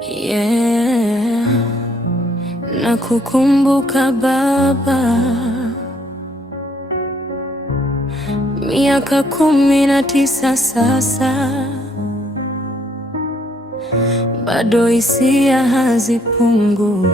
Yeah. Nakukumbuka baba, miaka 19 sasa, bado hisia hazipungui.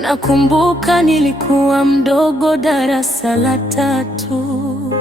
Nakumbuka nilikuwa mdogo, darasa la 3,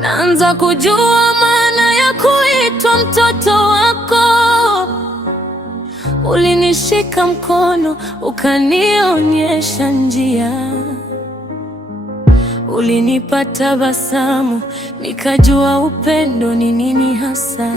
naanza kujua maana ya kuitwa mtoto wako. Ulinishika mkono, ukanionyesha njia, ulinipa tabasamu, nikajua upendo ni nini hasa.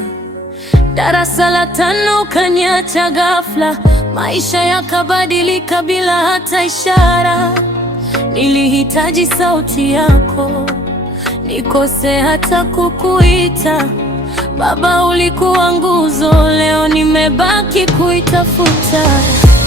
Darasa la 5 ukaniacha ghafla, maisha yakabadilika bila hata ishara. Nilihitaji sauti yako, nikose hata kukuita baba. Ulikuwa nguzo, leo nimebaki kuitafuta.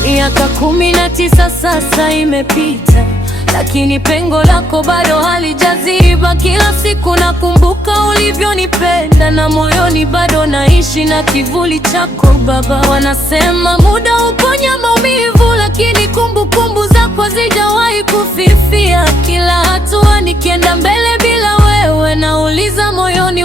Miaka 19 sasa imepita, lakini pengo lako bado halijaziba. Kila siku nakumbuka ulivyonipenda, na moyoni bado naishi na kivuli chako baba. Wanasema muda huponya maumivu, lakini kumbukumbu zako hazijawahi kufifia. Kila hatua nikienda mbele bila wewe, nauliza moyoni,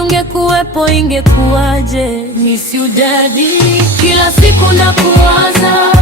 ungekuwepo ingekuwaje? Miss you daddy, kila siku nakuwaza,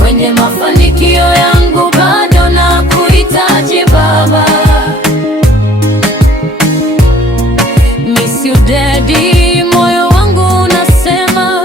kwenye mafanikio yangu bado nakuhitaji baba. Miss you daddy, moyo wangu unasema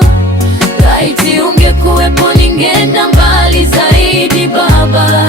laiti ungekuwepo ningeenda mbali zaidi baba.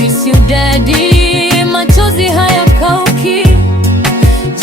Miss you daddy, machozi hayakauki,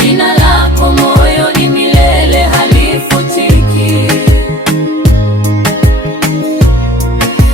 jina lako moyoni milele halifutiki.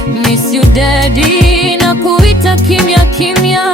Miss you daddy, nakuita kimya kimya,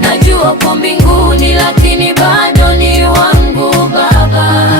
najua kwa mbinguni lakini bado ni wangu baba.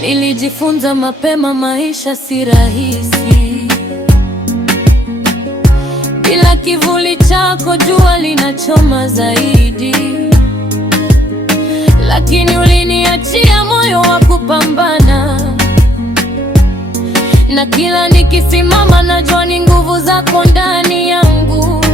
Nilijifunza mapema maisha si rahisi, bila kivuli chako jua linachoma zaidi. Lakini uliniachia moyo wa kupambana, na kila nikisimama najua ni nguvu zako ndani yangu.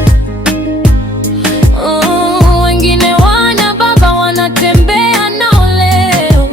Wengine wana baba wanatembea nao leo,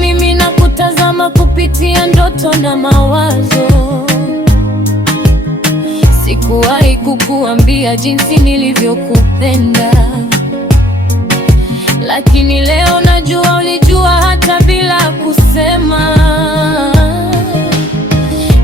mimi nakutazama kupitia ndoto na mawazo. Sikuwahi kukuambia jinsi nilivyokupenda, lakini leo najua ulijua hata bila kusema.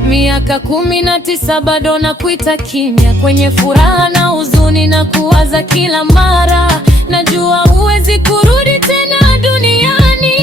Miaka 19 bado nakuita kimya, kwenye furaha na huzuni na kuwaza kila mara. Najua huwezi kurudi tena duniani,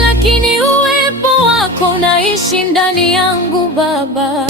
lakini uwepo wako unaishi ndani yangu baba.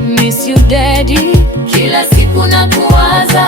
Miss you daddy, kila siku nakuwaza,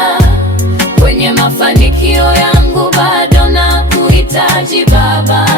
kwenye mafanikio yangu bado nakuhitaji baba.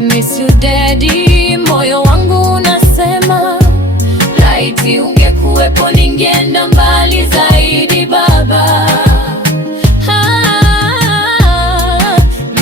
Miss you daddy, moyo wangu unasema laiti ungekuwepo ningeenda mbali zaidi baba.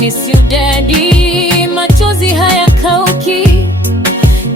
Miss you daddy, machozi hayakauki,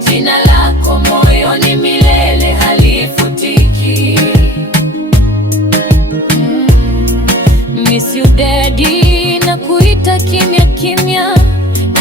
jina lako moyoni milele halifutiki. Miss you daddy, nakuita kimya kimya,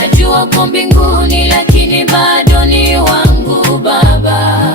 najua uko mbinguni lakini bado ni wangu baba.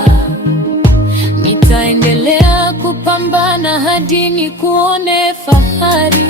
Nitaendelea kupambana hadi nikuone fahari,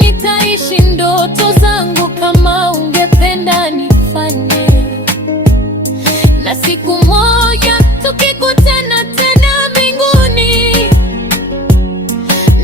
nitaishi ndoto zangu kama ungependa nifanye. Na siku moja tukikutana tena mbinguni,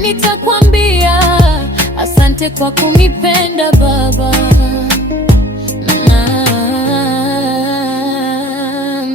nitakwambia asante kwa kunipenda baba.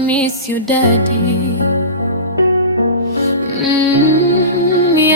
Miss you daddy.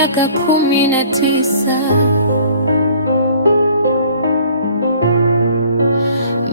miaka 19,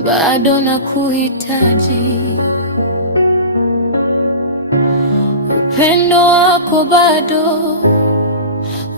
bado nakuhitaji. Upendo wako bado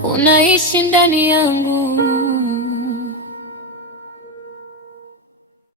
unaishi ndani yangu.